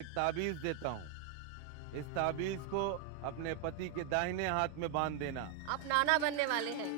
एक ताबीज देता हूँ। इस ताबीज को अपने पति के दाहिने हाथ में बांध देना। आप नाना बनने वाले हैं।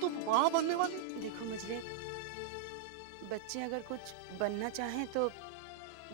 तुम वहाँ बनने वाली? देखो मुझे, बच्चे अगर कुछ बनना चाहें तो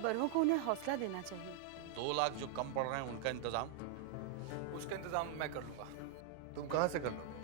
बड़ों को उन्हें हौसला देना चाहिए। 2 लाख जो कम पड़ रहे हैं उनका इंतजाम? उसका इंतजाम मैं कर लूंगा। तुम कहाँ से कर लोगे?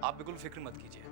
आप बिल्कुल फिक्र मत कीजिए।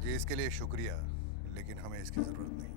जी, इसके लिए शुक्रिया, लेकिन हमें इसकी जरूरत नहीं।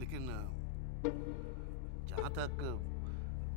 लेकिन जहाँ तक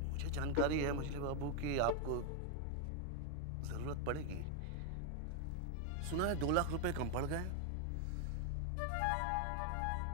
मुझे जानकारी है मछली बाबू की आपको जरूरत पड़ेगी। सुना है 2 लाख रुपए कम पड़ गए।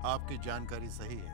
आपकी जानकारी सही है,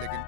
लेकिन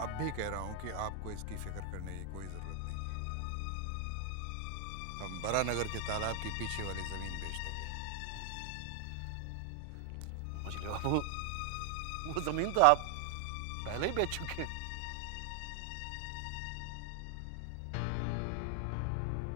अब भी कह रहा हूं कि आपको इसकी फिक्र करने की कोई जरूरत नहीं है। हम बरानगर के तालाब के पीछे वाली जमीन बेच देंगे। मछली बाबू, वो जमीन तो आप पहले ही बेच चुके हैं।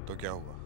तो क्या हुआ?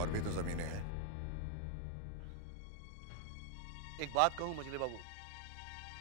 और भी तो जमीनें हैं। एक बात कहूं मछली बाबू,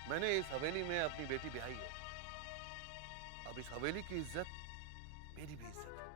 मैंने इस हवेली में अपनी बेटी ब्याही है। अब इस हवेली की इज्जत मेरी भी इज्जत है।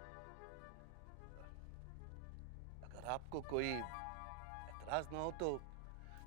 अगर आपको कोई एतराज ना हो तो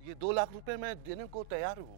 ये 2 लाख रुपए मैं देने को तैयार हूं।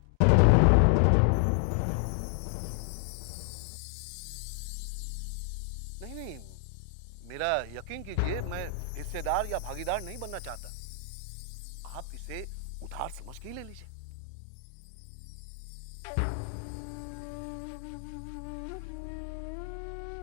नहीं नहीं, मेरा यकीन कीजिए, मैं हिस्सेदार या भागीदार नहीं बनना चाहता। आप इसे उधार समझ के ही ले लीजिए।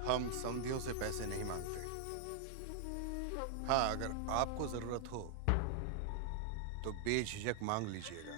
हम समधियों से पैसे नहीं मांगते। हाँ, अगर आपको जरूरत हो तो बेझिझक मांग लीजिएगा,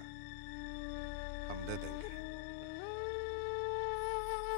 हम दे देंगे।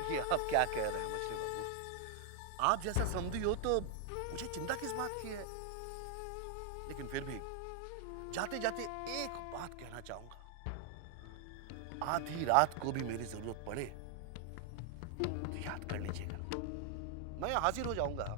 ये आप क्या कह रहे हैं मछली बाबू? आप जैसा समधी हो तो मुझे चिंता किस बात की है। लेकिन फिर भी जाते जाते एक बात कहना चाहूंगा। आधी रात को भी मेरी जरूरत पड़े तो याद कर लीजिएगा, मैं हाजिर हो जाऊंगा।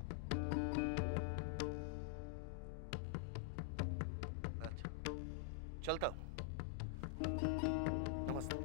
अच्छा, चलता हूं। नमस्ते।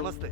नमस्ते।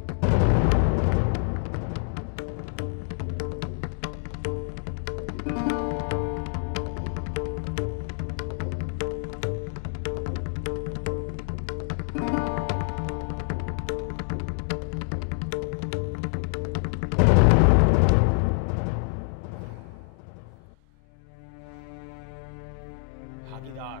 भागीदार?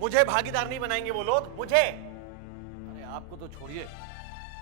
मुझे भागीदार नहीं बनाएंगे वो लोग, मुझे। अरे आपको तो छोड़िए,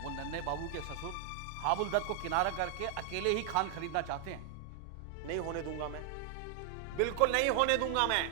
वो नन्हे बाबू के ससुर हाबुल दत्त को किनारा करके अकेले ही खान खरीदना चाहते हैं। नहीं होने दूंगा मैं, बिल्कुल नहीं होने दूंगा मैं।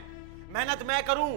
मेहनत मैं करूं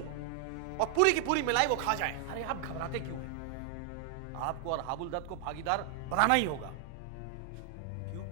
और पूरी की पूरी मिलाई वो खा जाए। अरे आप घबराते क्यों हैं? आपको और हाबुल दत्त को भागीदार बनाना ही होगा। क्यों?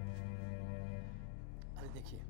अरे देखिए,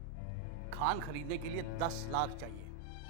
खान खरीदने के लिए 10 लाख चाहिए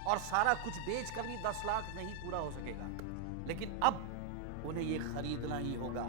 और सारा कुछ बेचकर भी 10 लाख नहीं पूरा हो सकेगा। लेकिन अब उन्हें यह खरीदना ही होगा,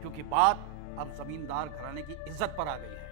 क्योंकि बात अब जमींदार घराने की इज्जत पर आ गई है।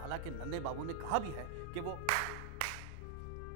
हालांकि नन्हे बाबू ने कहा भी है कि वो,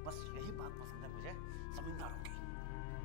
बस यही बात पसंद है मुझे जमींदारों की।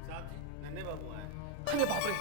साहब जी, नन्हे बाबू आए। अरे बाप रे!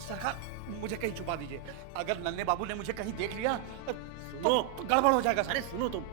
सरकार, मुझे कहीं छुपा दीजिए। अगर नन्हे बाबू ने मुझे कहीं देख लिया तो गड़बड़ हो जाएगा। अरे सुनो तुम,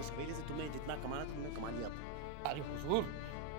उस वेले से तुम्हें जितना कमाना तुमने कमा लिया। अरे हुजूर,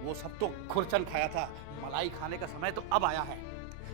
वो सब तो खुरचन खाया था, मलाई खाने का समय तो अब आया है।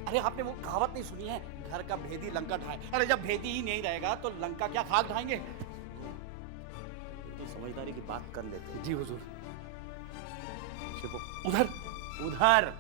अरे आपने वो कहावत नहीं सुनी है, घर का भेदी लंका ढाए? अरे जब भेदी ही नहीं रहेगा तो लंका क्या खाक ढाएंगे? तो समझदारी की बात कर लेते हैं। जी हुजूर। छिपो उधर उधर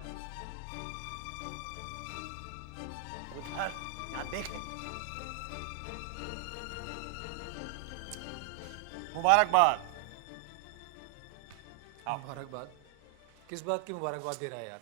उधर, यहाँ देख ले। मुबारकबाद। मुबारकबाद? किस बात की मुबारकबाद दे रहा है यार?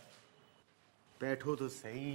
बैठो तो सही।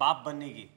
बाप बनने की।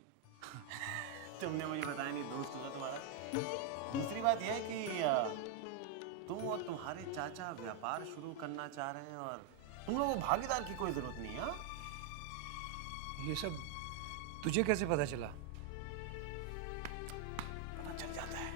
तुमने मुझे बताया नहीं, दोस्त होगा तुम्हारा। दूसरी बात यह है कि तुम और तुम्हारे चाचा व्यापार शुरू करना चाह रहे हैं और तुम लोगों को भागीदार की कोई जरूरत नहीं है। हाँ? ये सब तुझे कैसे पता चला? पता चल जाता है।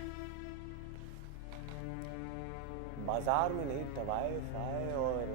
बाजार में नहीं, तवाए फाए और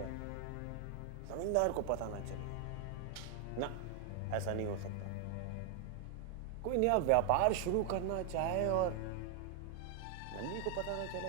जमींदार को पता ना चले ना, ऐसा नहीं हो सकता। कोई नया व्यापार शुरू करना चाहे और नन्ही को पता ना चले,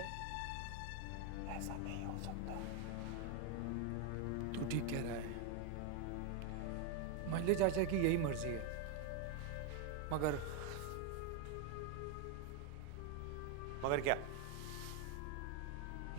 ऐसा नहीं हो सकता। तू ठीक कह रहा है। मंजले चाचा की यही मर्जी है, मगर क्या?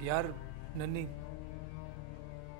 यार नन्ही,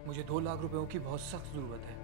मुझे 2 लाख रुपयों की बहुत सख्त जरूरत है।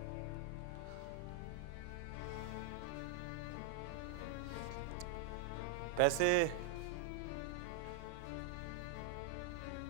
पैसे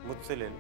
मुझसे ले लो,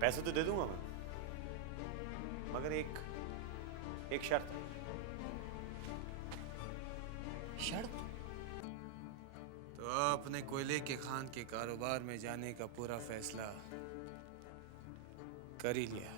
पैसे तो दे दूंगा मैं, मगर एक शर्त। शर्त? तो अपने कोयले के खान के कारोबार में जाने का पूरा फैसला कर ही लिया।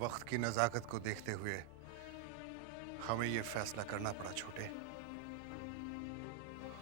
वक्त की नज़ाकत को देखते हुए हमें ये फैसला करना पड़ा छोटे,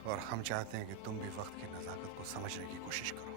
और हम चाहते हैं कि तुम भी वक्त की नज़ाकत को समझने की कोशिश करो।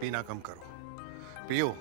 पीना कम करो, पियो,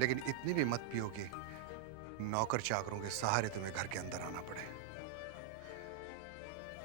लेकिन इतनी भी मत पियो कि नौकर चाकरों के सहारे तुम्हें घर के अंदर आना पड़े।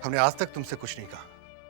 हमने आज तक तुमसे कुछ नहीं कहा,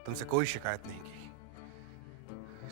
तुमसे कोई शिकायत नहीं की,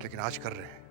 लेकिन आज कर रहे हैं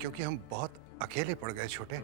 क्योंकि हम बहुत अकेले पड़ गए छोटे,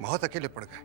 बहुत अकेले पड़ गए।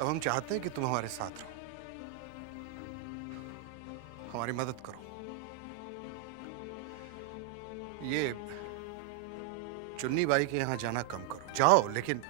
अब हम चाहते हैं कि तुम हमारे साथ रहो, हमारी मदद करो। ये चुन्नी बाई के यहां जाना कम करो, जाओ, लेकिन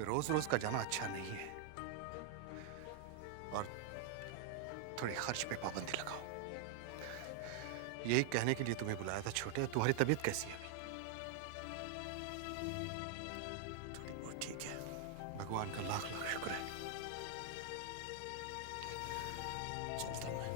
रोज रोज का जाना अच्छा नहीं है, और थोड़ी खर्च पे पाबंदी लगाओ। यही कहने के लिए तुम्हें बुलाया था छोटे। तुम्हारी तबीयत कैसी है अभी? थोड़ी बहुत ठीक है। भगवान का लाख लाख शुक्र है। चलता मैं।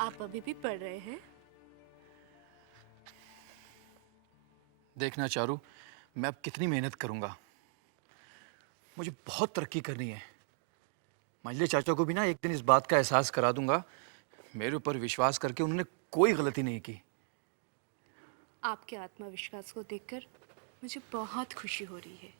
आप अभी भी पढ़ रहे हैं? देखना चारू, मैं अब कितनी मेहनत करूंगा। मुझे बहुत तरक्की करनी है। मंजले चाचा को भी ना एक दिन इस बात का एहसास करा दूंगा, मेरे ऊपर विश्वास करके उन्होंने कोई गलती नहीं की। आपके आत्मविश्वास को देखकर मुझे बहुत खुशी हो रही है,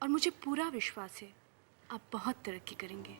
और मुझे पूरा विश्वास है आप बहुत तरक्की करेंगे।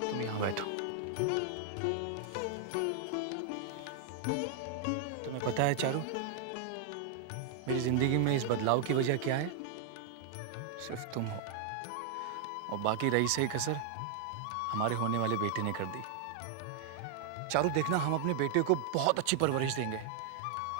तुम यहाँ बैठो। तुम्हें पता है चारू, मेरी जिंदगी में इस बदलाव की वजह क्या है? सिर्फ तुम हो, और बाकी रही सही कसर हमारे होने वाले बेटे ने कर दी। चारू देखना, हम अपने बेटे को बहुत अच्छी परवरिश देंगे,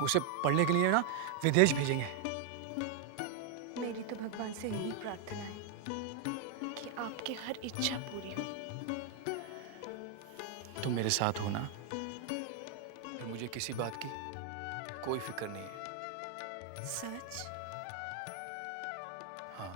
उसे पढ़ने के लिए ना विदेश भेजेंगे। मेरी तो भगवान से यही प्रार्थना है कि आपकी हर इच्छा पूरी हो। तुम मेरे साथ हो ना, फिर मुझे किसी बात की कोई फिक्र नहीं है। सच? हाँ।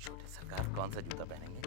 छोटे सरकार कौन सा जूता पहनेंगे?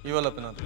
ये वाला पहना दो।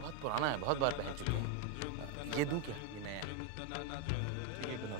बहुत पुराना है, बहुत बार पहन चुके हैं। ये दूं क्या? ये नया है। ये पहना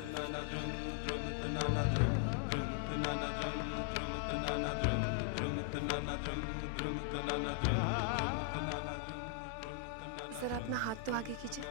जरा अपना हाथ तो आगे कीजिए।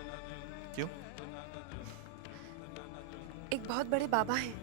क्यों? एक बहुत बड़े बाबा हैं,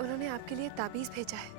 उन्होंने आपके लिए ताबीज भेजा है।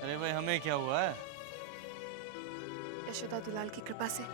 अरे भाई, हमें क्या हुआ है? यशोदा दुलाल की कृपा से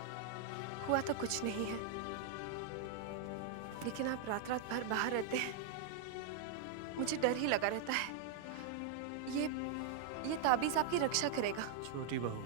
हुआ तो कुछ नहीं है, लेकिन आप रात रात भर बाहर रहते हैं, मुझे डर ही लगा रहता है। ये ताबीज आपकी रक्षा करेगा। छोटी बहू,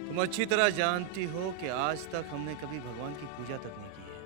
तुम अच्छी तरह जानती हो कि आज तक हमने कभी भगवान की पूजा तक नहीं की है,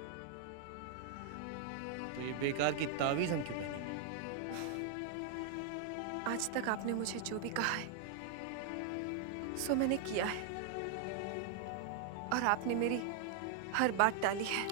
तो ये बेकार की ताबीज हम क्यों पहनेंगे? आज तक आपने मुझे जो भी कहा है सो मैंने किया है, और आपने मेरी हर बात टाली है।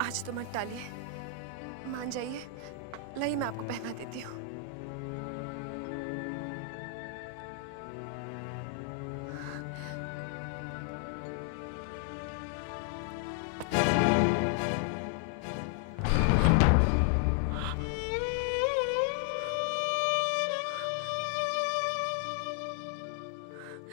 आज तो मत टालिए, मान जाइए। लाइए मैं आपको पहना देती हूँ।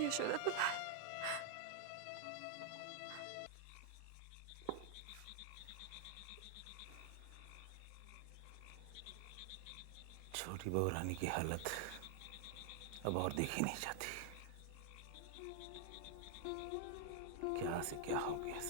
यशोदा दुलाल, छोटी बहू रानी की हालत अब और देखी नहीं जाती। क्या से क्या हो गया,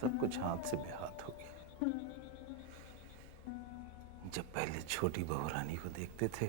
सब कुछ हाथ से बेहाथ हो गया। जब पहले छोटी बहू रानी को देखते थे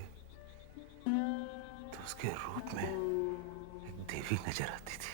तो उसके रूप में एक देवी नजर आती थी।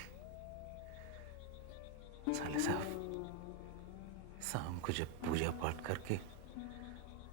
साले साहब, शाम को जब पूजा पाठ करके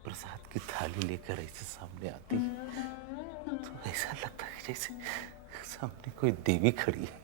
प्रसाद की थाली लेकर ऐसे सामने आती तो ऐसा लगता है जैसे सामने कोई देवी खड़ी है।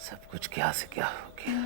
सब कुछ क्या से क्या हो गया।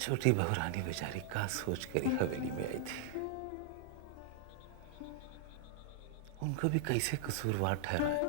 छोटी बहू रानी बेचारी का सोच कर ही हवेली में आई थी। उनको भी कैसे कसूरवार ठहराया।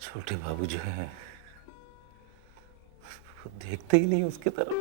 छोटे बाबू जो है वो देखते ही नहीं उसकी तरफ।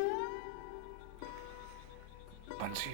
बंसी,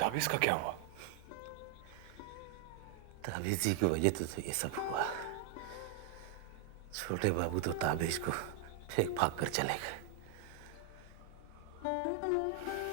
ताबीज का क्या हुआ? ताबीज की वजह तो ये सब हुआ। छोटे बाबू तो ताबीज को फेंक फाक कर चले गए।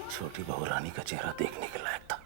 छोटी बहू रानी का चेहरा देखने के लायक था।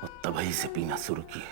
वो तबाही से पीना शुरू किए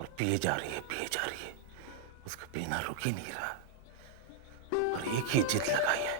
और पिए जा रही है। उसका पीना रुक ही नहीं रहा और एक ही जिद लगाई है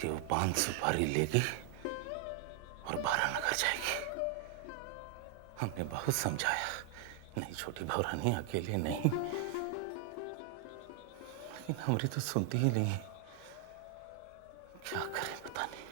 कि वो 5 सुपारी लेगी और 12 नगर जाएगी। हमने बहुत समझाया, नहीं छोटी बहू रानी अकेले नहीं, लेकिन हमारी तो सुनती ही नहीं है। क्या करें पता नहीं।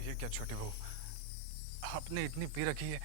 ये क्या छोटी बहू, आपने इतनी पी रखी है,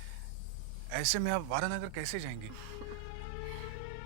ऐसे में आप वारानगर कैसे जाएंगी?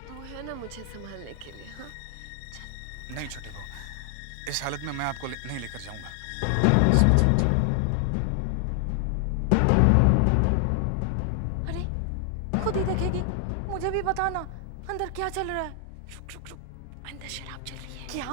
तू है ना मुझे संभालने के लिए। हाँ, नहीं छोटी बहू, इस हालत में मैं आपको नहीं लेकर जाऊंगा। अरे खुद ही देखेगी, मुझे भी बताना अंदर क्या चल रहा है। रुक, अंदर शराब चल रही है। क्या?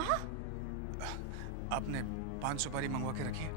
आपने 5 सुपारी मंगवा के रखी है?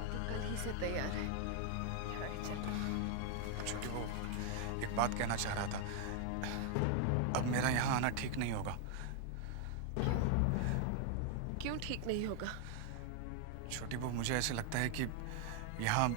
तो कल ही से तैयार है। छोटी बहू, एक बात कहना चाह रहा था। अब मेरा यहाँ आना ठीक नहीं होगा। क्यों ठीक नहीं होगा? छोटी बहू, मुझे ऐसे लगता है कि यहाँ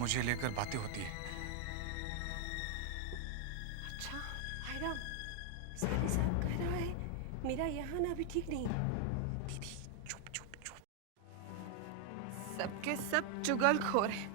मुझे लेकर बातें होती है। अच्छा, हायराम, साली साहब कह रहा है मेरा यहाँ ना भी ठीक नहीं। दीदी चुप। सबके सब चुगलखोर हैं,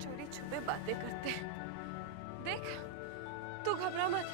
चोरी छुपे बातें करते हैं। देख, तू घबरा मत,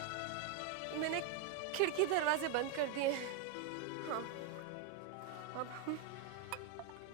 मैंने खिड़की दरवाजे बंद कर दिए हैं। हाँ, अब हम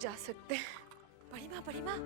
जा सकते हैं। बड़ी माँ,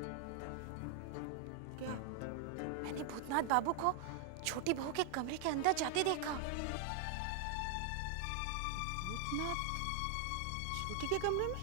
क्या? मैंने भूतनाथ बाबू को छोटी बहू के कमरे के अंदर जाते देखा। भूतनाथ छोटी के कमरे में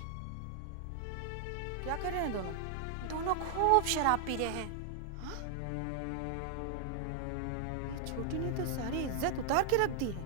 क्या कर रहे हैं दोनों? दोनों खूब शराब पी रहे हैं। छोटी ने तो सारी इज्जत उतार के रख दी है।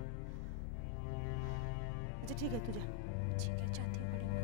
अच्छा ठीक है, तू जा। ठीक है, जाती हूँ बड़ी माँ।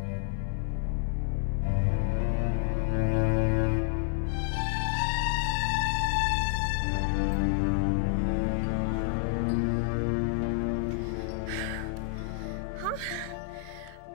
हाँ,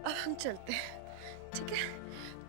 अब हम चलते हैं, ठीक है?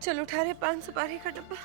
चल उठा रहे 5 सुपारी का डब्बा।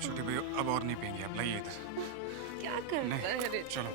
छोटे भाई अब और नहीं पियेंगे, अब लाइए इधर। क्या करता है रे? चलो।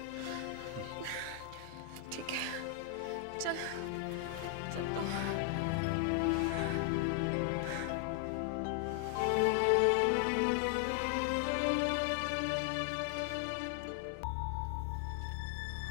ठीक है, चल चल तो।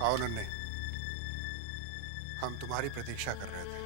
आओ नन्हे, हम तुम्हारी प्रतीक्षा कर रहे थे।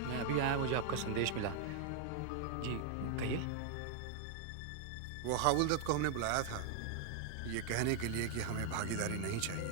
मैं अभी आया, मुझे आपका संदेश मिला। जी कहिए। वो हाबुल दत्त को हमने बुलाया था ये कहने के लिए कि हमें भागीदारी नहीं चाहिए,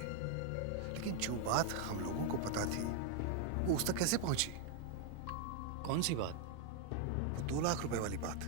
लेकिन जो बात हम लोगों को पता थी वो उस तक कैसे पहुंची? कौन सी बात? वो 2 लाख रुपए वाली बात।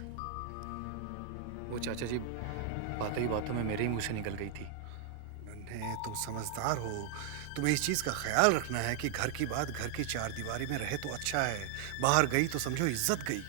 वो चाचा जी बातों ही बातों में मेरे ही मुंह से निकल गई थी। नन्हे, तुम समझदार हो, तुम्हें इस चीज का ख्याल रखना है कि घर की बात घर की 4 दीवारी में रहे तो अच्छा है, बाहर गई तो समझो इज्जत गई।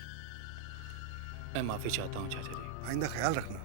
मैं माफी चाहता हूँ चाचा जी। आइंदा ख्याल रखना।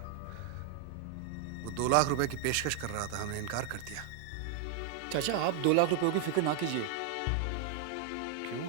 वो 2 लाख रुपए की पेशकश कर रहा था, हमने इनकार कर दिया। चाचा आप 2 लाख रुपयों की फिक्र ना कीजिए। क्यों?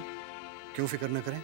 क्यों फिक्र न करें?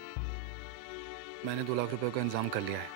मैंने 2 लाख रुपयों का इंतजाम कर लिया है।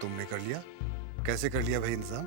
तुमने कर लिया? कैसे कर लिया भाई इंतजाम?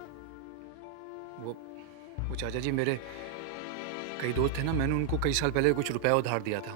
वो चाचा जी मेरे कई दोस्त थे ना, मैंने उनको कई साल पहले कुछ रुपया उधार दिया था।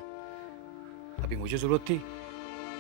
अभी मुझे जरूरत थी,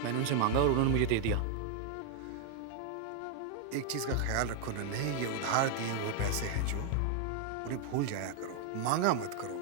मैंने उनसे मांगा और उन्होंने मुझे दे दिया। एक चीज का ख्याल रखो नन्हे, ये उधार दिए हुए पैसे हैं जो, उन्हें भूल जाया करो, मांगा मत करो।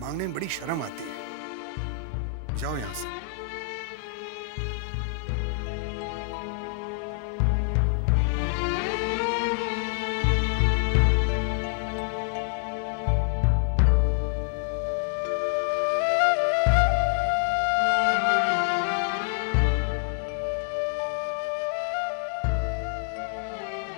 मांगने में बड़ी शर्म आती है। जाओ यहां से।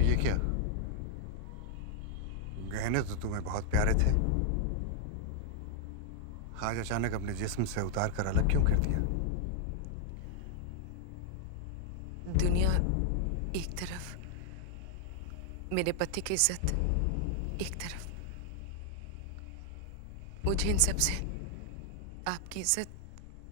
ये क्या? गहने तो तुम्हें बहुत प्यारे थे, आज अचानक अपने जिस्म से उतार कर अलग क्यों कर दिया? दुनिया एक तरफ, मेरे पति की इज्जत एक तरफ। मुझे इन सब से आपकी इज्जत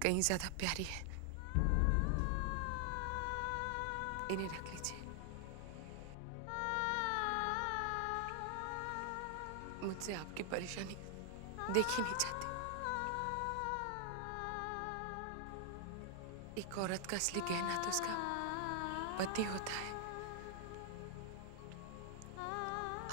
कहीं ज्यादा प्यारी है। इन्हें रख लीजिए। मुझसे आपकी परेशानी देख ही नहीं चाहती। एक औरत का असली गहना तो उसका पति होता है।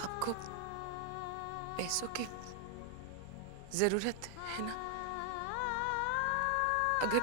आपको पैसों की जरूरत है ना? अगर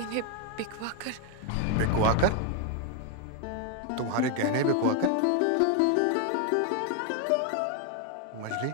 इन्हें बिकवाकर तुम्हारे गहने बिकवाकर? मजली,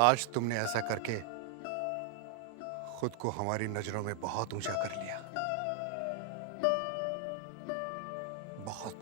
आज तुमने ऐसा करके खुद को हमारी नजरों में बहुत ऊंचा कर लिया, बहुत।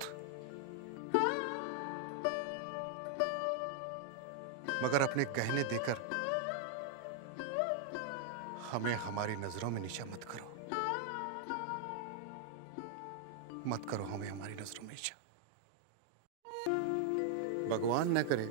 मगर अपने गहने देकर हमें हमारी नजरों में नीचा मत करो, मत करो हमें हमारी नजरों में नीचा। भगवान न करे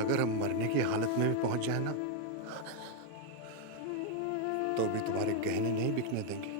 अगर हम मरने की हालत में भी पहुंच जाए ना, तो भी तुम्हारे गहने नहीं बिकने देंगे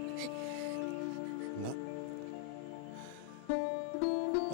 ना।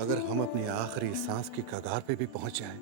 अगर हम अपनी आखिरी सांस की कगार पे भी पहुंच जाएं,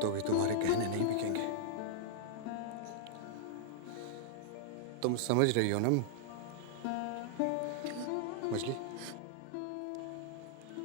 तो भी तुम्हारे गहने नहीं बिकेंगे। तुम समझ रही हो ना मजली?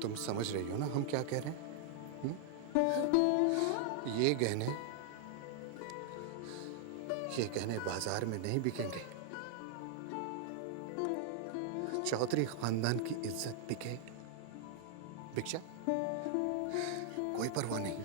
तुम समझ रही हो ना हम क्या कह रहे हैं? ये गहने बाजार में नहीं बिकेंगे। चौधरी खानदान की इज्जत बिके बिक जाए, कोई परवाह नहीं।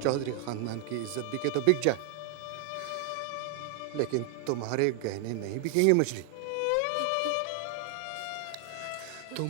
चौधरी खानदान की इज्जत बिके तो बिक जाए, लेकिन तुम्हारे गहने नहीं बिकेंगे मछली। तुम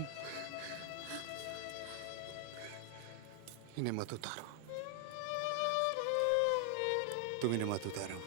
इन्हें मत उतारो, तुम इन्हें मत उतारो।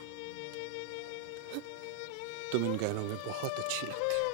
तुम इन गहनों में बहुत अच्छी लगती हो,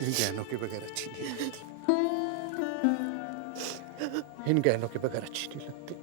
इन गहनों के बगैर अच्छी नहीं लगती, इन गहनों के बगैर अच्छी नहीं लगती।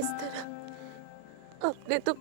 इस तरह आपने तो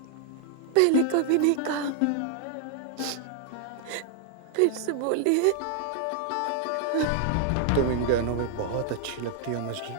पहले कभी नहीं कहा, फिर से बोलिए। तुम इन गहनों में बहुत अच्छी लगती हो मछली,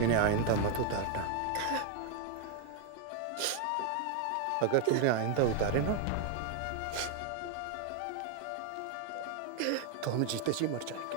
इन्हें आइंदा मत उतारना। अगर तुमने आइंदा उतारे ना तो हम जीते जी मर जाएंगे।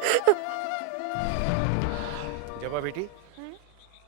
जबा बेटी,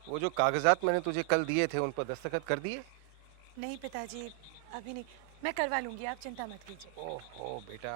वो जो कागजात मैंने तुझे कल दिए थे उन पर दस्तखत कर दिए? नहीं पिताजी, अभी नहीं, मैं करवा लूंगी, आप चिंता मत कीजिए। ओहो बेटा,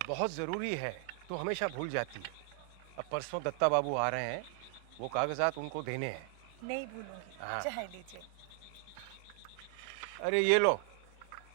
बहुत ज़रूरी है, तो हमेशा भूल जाती है। अब परसों दत्ता बाबू आ रहे हैं, वो कागजात उनको देने हैं। नहीं भूलूंगी, हाँ। चाहे लीजिए। अरे ये लो,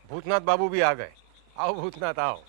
भूतनाथ बाबू भी आ गए। आओ भूतनाथ आओ।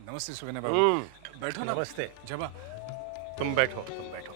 नमस्ते सुविनय बाबू, बैठो ना। नमस्ते। जबा, तुम बैठो, तुम बैठो।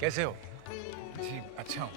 कैसे हो? जी अच्छा हूँ।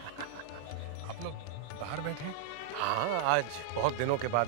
आप लोग बाहर बैठे हैं? हाँ, आज बहुत दिनों के बाद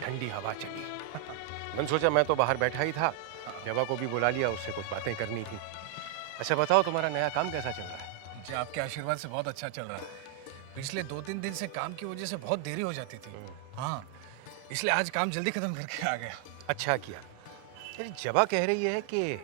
ठंडी हवा चली। मैंने सोचा मैं तो बाहर बैठा ही था, जबा को भी बुला लिया, उससे कुछ बातें करनी थी। अच्छा बताओ, तुम्हारा नया काम कैसा चल रहा है? जी आपके आशीर्वाद से बहुत अच्छा चल रहा है। पिछले 2-3 दिन से काम की वजह से बहुत देरी हो जाती थी। हाँ, इसलिए आज काम जल्दी खत्म करके आ गया। अच्छा किया। अरे जबा कह रही है कि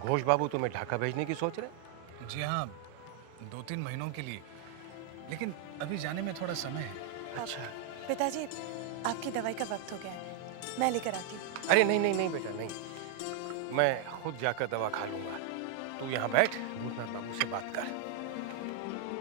घोष बाबू तुम्हें ढाका भेजने की सोच रहे? जी हाँ, 2-3 महीनों के लिए, लेकिन अभी जाने में थोड़ा समय है। अच्छा। पिताजी, आपकी दवाई का वक्त हो गया है, मैं लेकर आती हूँ। अरे नहीं नहीं नहीं बेटा नहीं, मैं खुद जाकर दवा खा लूंगा। तू यहाँ बैठ, भूतनाथ बाबू से बात कर।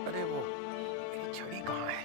अरे वो मेरी छड़ी कहाँ है?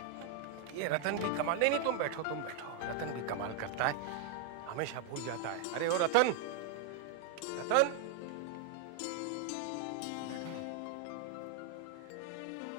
ये रतन भी कमाल, नहीं नहीं तुम बैठो, तुम बैठो। रतन भी कमाल करता है, हमेशा भूल जाता है। अरे ओ रतन, रतन।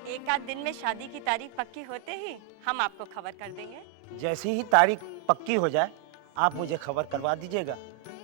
एक आध दिन में शादी की तारीख पक्की होते ही हम आपको खबर कर देंगे। जैसी ही तारीख पक्की हो जाए आप मुझे खबर करवा दीजिएगा,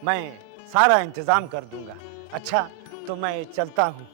मैं सारा इंतजाम कर दूंगा। अच्छा तो मैं चलता हूँ।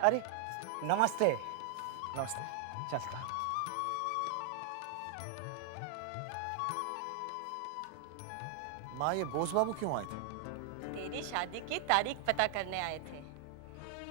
अरे नमस्ते। नमस्ते, चलता हूँ। माँ, ये बोस बाबू क्यों आए थे? तेरी शादी की तारीख पता करने आए थे।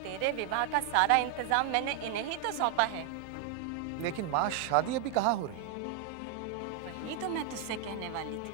तेरे विवाह का सारा इंतजाम मैंने इन्हें ही तो सौंपा है। लेकिन माँ, शादी अभी कहाँ हो रही है? वही तो मैं तुझसे कहने वाली थी।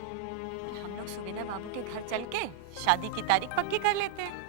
हम लोग सुविनय बाबू के घर चल के शादी की तारीख पक्की कर लेते हैं।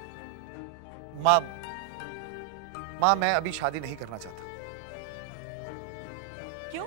माँ, मैं अभी शादी नहीं करना चाहता। क्यों?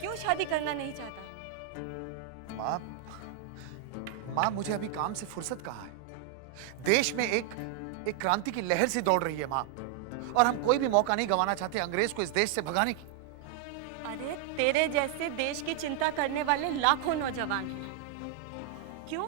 क्यों शादी करना नहीं चाहता? माँ, मुझे अभी काम से फुर्सत कहाँ है? देश में एक क्रांति की लहर सी दौड़ रही है माँ, और हम कोई भी मौका नहीं गंवाना चाहते अंग्रेज को इस देश से भगाने की। अरे तेरे जैसे देश की चिंता करने वाले लाखों नौजवान हैं। क्यों?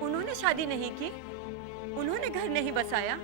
उन्होंने शादी नहीं की, उन्होंने घर नहीं बसाया,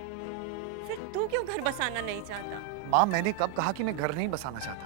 फिर तू क्यों घर बसाना नहीं चाहता? माँ, मैंने कब कहा कि मैं घर नहीं बसाना चाहता?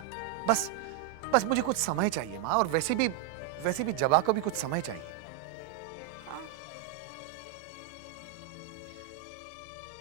बस मुझे कुछ समय चाहिए माँ, और वैसे भी जबा को भी कुछ समय चाहिए।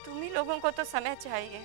तुम ही लोगों को तो समय चाहिए,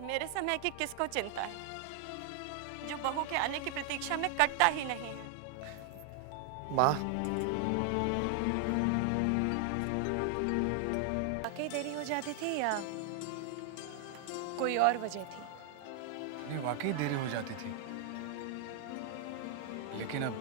मेरे समय की किसको चिंता है, जो बहू के आने की प्रतीक्षा में कटता ही नहीं है। माँ, वाकई देरी हो जाती थी या कोई और वजह थी? नहीं, वाकई देरी हो जाती थी, लेकिन अब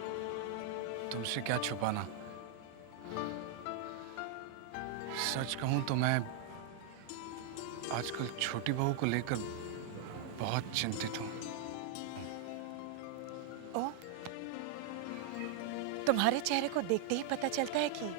तुमसे क्या छुपाना। सच कहूं तो मैं आजकल छोटी बहू को लेकर बहुत चिंतित हूं। ओ, तुम्हारे चेहरे को देखते ही पता चलता है कि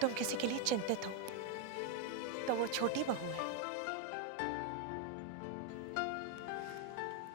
तुम किसी के लिए चिंतित हो। तो वो छोटी बहू है।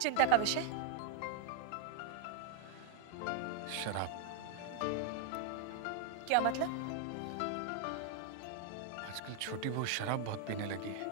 चिंता का विषय? शराब। क्या मतलब? आजकल छोटी बहू शराब बहुत पीने लगी है।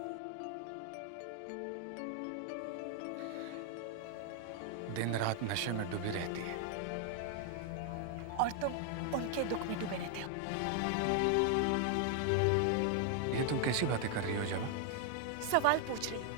दिन रात नशे में डूबी रहती है। और तुम उनके दुख में डूबे रहते हो। ये तुम कैसी बातें कर रही हो जवा? सवाल पूछ रही हूँ।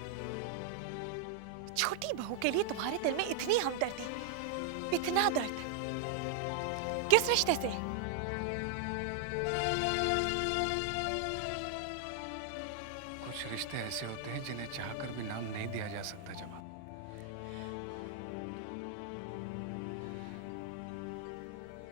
छोटी बहू के लिए तुम्हारे दिल में इतनी हमदर्दी, इतना दर्द, किस रिश्ते से? कुछ रिश्ते ऐसे होते हैं जिन्हें चाहकर भी नाम नहीं दिया जा सकता जवा।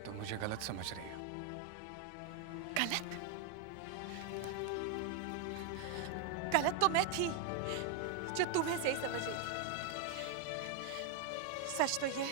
तुम मुझे गलत समझ रही हो। गलत? गलत तो मैं थी जो तुम्हें सही समझ रही थी। सच तो ये,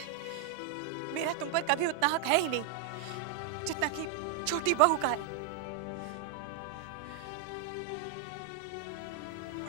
मेरा तुम पर कभी उतना हक है ही नहीं जितना कि छोटी बहू का है।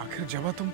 आखिर जवा तुम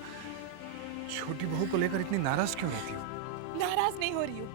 छोटी बहू को लेकर इतनी नाराज क्यों रहती हो? नाराज नहीं हो रही हूँ,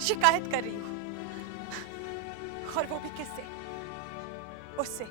शिकायत कर रही हूँ। और वो भी किससे? उससे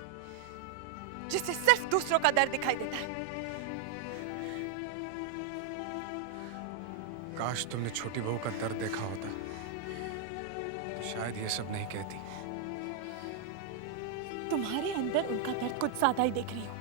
जिससे सिर्फ दूसरों का दर्द दिखाई देता है। काश तुमने छोटी बहू का दर्द देखा होता तो शायद ये सब नहीं कहती। तुम्हारे अंदर उनका दर्द कुछ ज्यादा ही देख रही हूँ।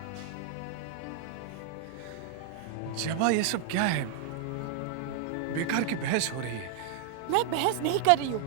जबा ये सब क्या है? बेकार की बहस हो रही है। मैं बहस नहीं कर रही हूँ।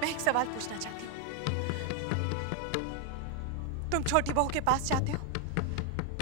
मैं एक सवाल पूछना चाहती हूँ। तुम छोटी बहू के पास जाते हो,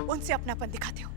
उनसे अपनापन दिखाते हो।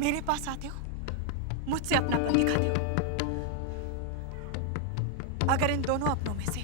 मेरे पास आते हो, मुझसे अपनापन दिखाते हो। अगर इन दोनों अपनों में से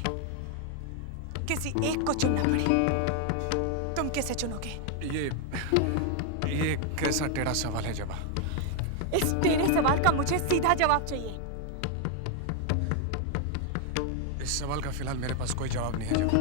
किसी एक को चुनना पड़े, तुम किसे चुनोगे? ये कैसा टेढ़ा सवाल है जबा? इस टेढ़े सवाल का मुझे सीधा जवाब चाहिए। इस सवाल का फिलहाल मेरे पास कोई जवाब नहीं है जबा।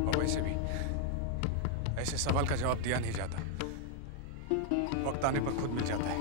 और वैसे भी ऐसे सवाल का जवाब दिया नहीं जाता, वक्त आने पर खुद मिल जाता है।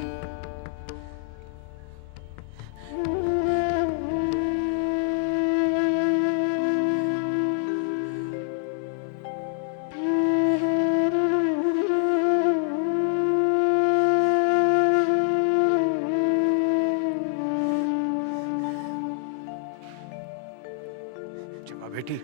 बेटी,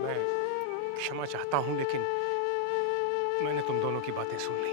मैं क्षमा चाहता हूं, लेकिन मैंने तुम दोनों की बातें सुन ली।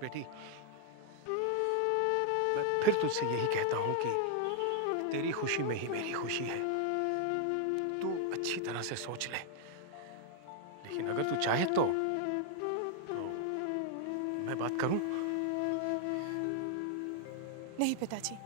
बेटी, मैं फिर तुझसे यही कहता हूं कि तेरी खुशी में ही मेरी खुशी है। तू अच्छी तरह से सोच ले, लेकिन अगर तू चाहे तो मैं बात करूं? नहीं पिताजी,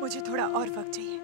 मुझे थोड़ा और वक्त चाहिए।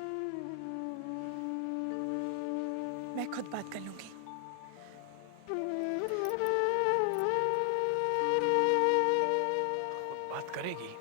मैं खुद बात कर लूंगी। खुद बात करेगी?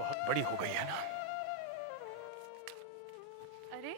बहुत बड़ी हो गई है ना। अरे,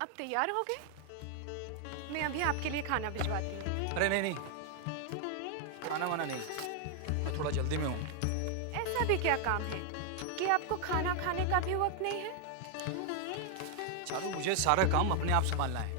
अब तैयार हो गए? मैं अभी आपके लिए खाना भिजवाती हूँ। अरे नहीं, खाना वाना नहीं, मैं थोड़ा जल्दी में हूँ। ऐसा भी क्या काम है कि आपको खाना खाने का भी वक्त नहीं है? चारू, मुझे सारा काम अपने आप संभालना है।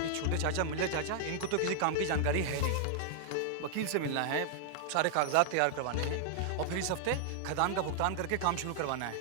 ये छोटे चाचा, मिल्लर चाचा, इनको तो किसी काम की जानकारी है नहीं। वकील से मिलना है, सारे कागजात तैयार करवाने हैं, और फिर इस हफ्ते खदान का भुगतान करके काम शुरू करवाना है।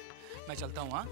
मैं चलता हूँ। हाँ,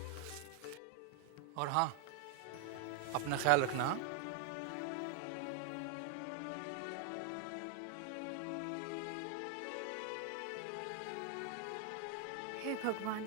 और हाँ, अपना ख्याल रखना। हाँ? हे भगवान,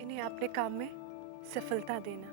इन्हें अपने काम में सफलता देना।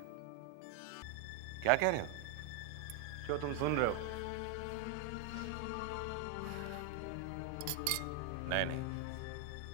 क्या कह रहे हो? जो तुम सुन रहे हो। नहीं,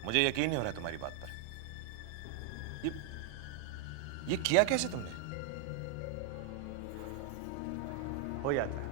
मुझे यकीन नहीं हो रहा तुम्हारी बात पर। ये किया कैसे तुमने? हो जाता है,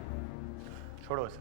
छोड़ो इसे।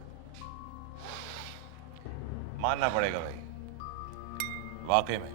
मानना पड़ेगा भाई, वाकई में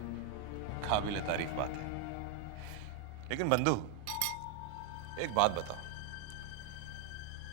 काबिल तारीफ बात है। लेकिन बंधु, एक बात बताओ,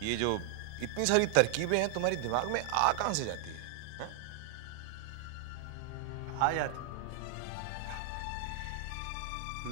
ये जो इतनी सारी तरकीबें हैं तुम्हारी दिमाग में आ कहां से जाती है? आ जाती।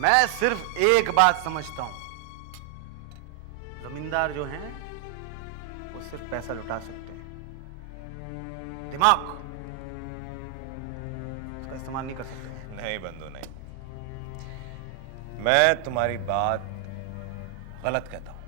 मैं सिर्फ एक बात समझता हूं, जमींदार जो हैं वो सिर्फ पैसा लुटा सकते हैं, दिमाग उसका इस्तेमाल नहीं कर सकते। नहीं बंधु नहीं, मैं तुम्हारी बात गलत कहता हूं।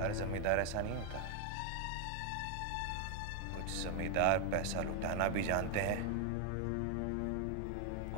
हर जमींदार ऐसा नहीं होता। कुछ जमींदार पैसा लुटाना भी जानते हैं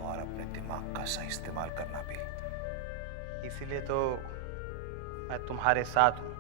और अपने दिमाग का सही इस्तेमाल करना भी। इसीलिए तो मैं तुम्हारे साथ हूं।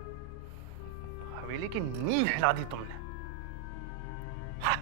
हवेली की नींव हिला दी तुमने। हाँ।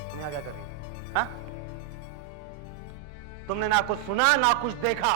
तुम यहाँ क्या कर रही हो? हाँ? तुमने ना कुछ सुना ना कुछ देखा।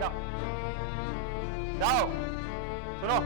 जाओ जाओ, सुनो,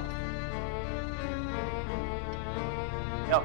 जाओ।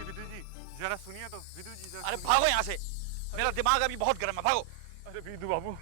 विदु जी जरा सुनिए तो। विदु जी अरे भागो यहाँ से, मेरा दिमाग अभी बहुत गर्म है, भागो। अरे विदु बाबू,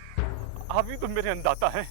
आप ही तो मेरे अन्नदाता हैं।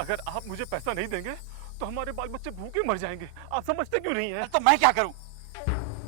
अगर आप मुझे पैसा नहीं देंगे तो हमारे बाल बच्चे भूखे मर जाएंगे। आप समझते क्यों नहीं है? तो मैं क्या करूं?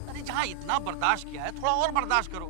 अरे जहां इतना बर्दाश्त किया है, थोड़ा और बर्दाश्त करो।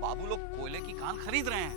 बाबू लोग कोयले की खान खरीद रहे हैं,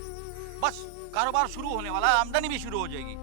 बस कारोबार शुरू होने वाला है, आमदनी भी शुरू हो जाएगी।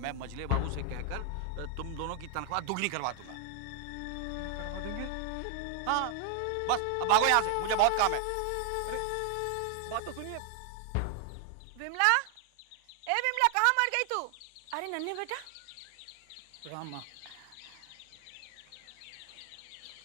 मैं मजले बाबू से कहकर तुम दोनों की तनख्वाह दुगनी करवा दूंगा। करवा देंगे? हाँ, बस अब भागो यहाँ से, मुझे बहुत काम है। अरे बात तो सुनिए। विमला, ए विमला, कहाँ मर गई तू? अरे नन्हे बेटा। राम माँ।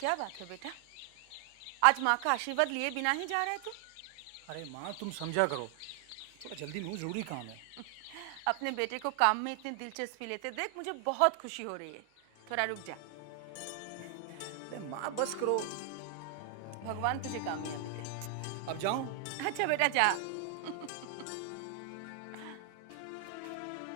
क्या बात है बेटा, आज माँ का आशीर्वाद लिए बिना ही जा रहा है तू? अरे माँ तुम समझा करो, थोड़ा जल्दी में हूँ, जरूरी काम है। अपने बेटे को काम में इतनी दिलचस्पी लेते देख मुझे बहुत खुशी हो रही है। थोड़ा रुक जा। अरे माँ बस करो। भगवान तुझे कामयाब दे। अब जाऊं? अच्छा बेटा जा।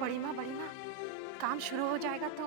बड़ी माँ, काम शुरू हो जाएगा तो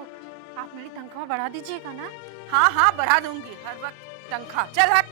आप मेरी तनख्वाह बढ़ा दीजिएगा ना? हाँ हाँ बढ़ा दूंगी, हर वक्त तनख्वाह। चल हट।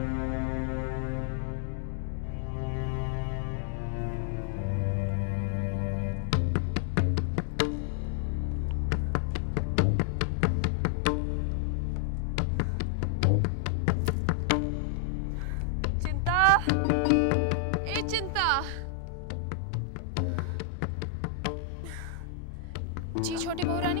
जी छोटी बहू रानी,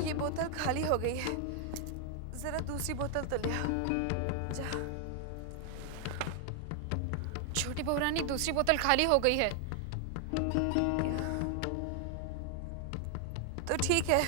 ये बोतल खाली हो गई है, जरा दूसरी बोतल तो ले आओ। जा। छोटी बहू रानी, दूसरी बोतल खाली हो गई है। तो ठीक है,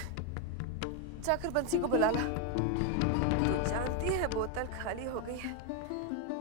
जाकर बंसी को बुला ला। तू जानती है बोतल खाली हो गई है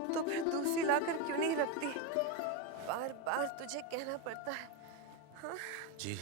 तो फिर दूसरी लाकर क्यों नहीं रखती? बार बार तुझे कहना पड़ता है। हाँ? जी,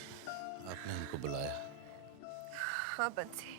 आपने हमको बुलाया। हाँ बंसी,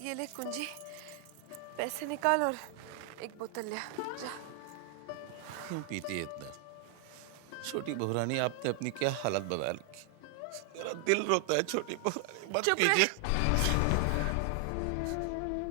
ये ले कुंजी, पैसे निकाल और एक बोतल ले आ। जा। क्यों पीती है इतना? छोटी बहुरानी, आपने अपनी क्या हालत बना रखी। मेरा दिल रोता है छोटी बहुरानी, मत पीजिए।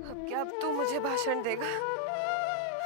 अब क्या अब तू मुझे भाषण देगा?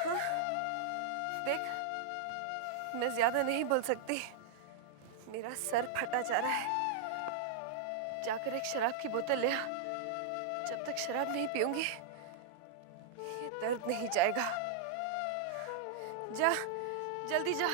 हाँ? देख, मैं ज्यादा नहीं बोल सकती, मेरा सर फटा जा रहा है। जाकर एक शराब की बोतल ले आ। जब तक शराब नहीं पीऊंगी ये दर्द नहीं जाएगा। जा, जल्दी जा,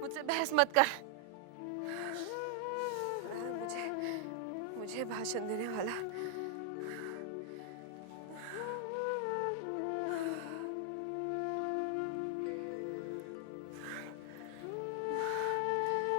मुझसे बहस मत कर। मुझे भाषण देने वाला।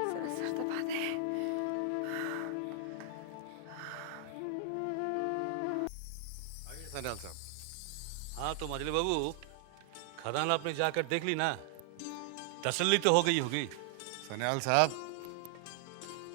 जरा सर दबा दे। सन्याल साहब। हाँ तो मजले बाबू, खदान आपने जाकर देख ली ना, तसल्ली तो हो गई होगी। सन्याल साहब,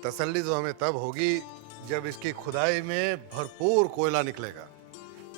तसल्ली तो हमें तब होगी जब इसकी खुदाई में भरपूर कोयला निकलेगा।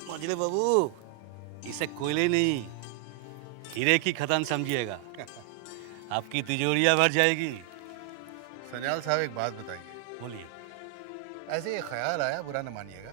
मजले बाबू, इसे कोयले नहीं, हीरे की खदान समझिएगा। आपकी तिजोरियां भर जाएगी। सन्याल साहब एक बात बताइए। बोलिए। ऐसे ये ख्याल आया, बुरा न मानिएगा,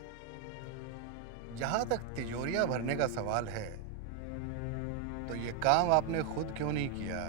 जहां तक तिजोरियां भरने का सवाल है तो ये काम आपने खुद क्यों नहीं किया,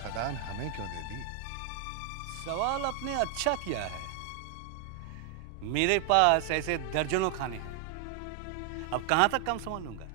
खदान हमें क्यों दे दी? सवाल आपने अच्छा किया है। मेरे पास ऐसे दर्जनों खाने हैं, अब कहां तक काम संभालूंगा?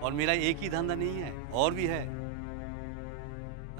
और मेरा एक ही धंधा नहीं है, और भी है।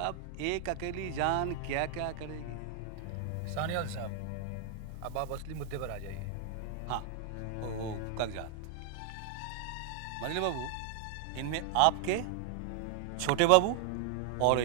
अब एक अकेली जान क्या क्या करेगी। सानियाल साहब, अब आप असली मुद्दे पर आ जाइए। हाँ, वो कागजात। मजले बाबू, इनमें आपके, छोटे बाबू और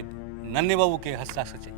नन्हे बाबू के हस्ताक्षर चाहिए।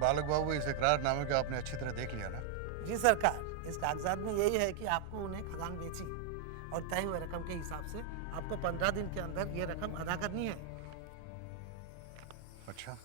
बालक बाबू, इस इकरारनामे को आपने अच्छी तरह देख लिया ना? जी सरकार, इस कागजात में यही है कि आपको उन्हें खदान बेची और तय हुए रकम के हिसाब से आपको 15 दिन के अंदर ये रकम अदा करनी है। अच्छा,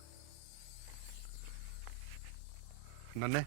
नन्हे,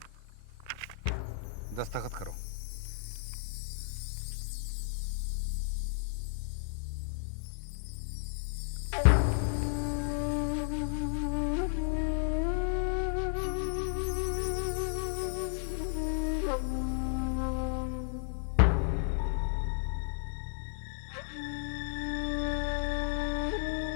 दस्तखत करो।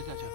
चाचा,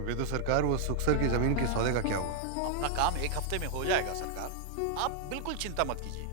वेदु सरकार, वो सुखसर की जमीन की सौदे का क्या हुआ? अपना काम एक हफ्ते में हो जाएगा सरकार, आप बिल्कुल चिंता मत कीजिए।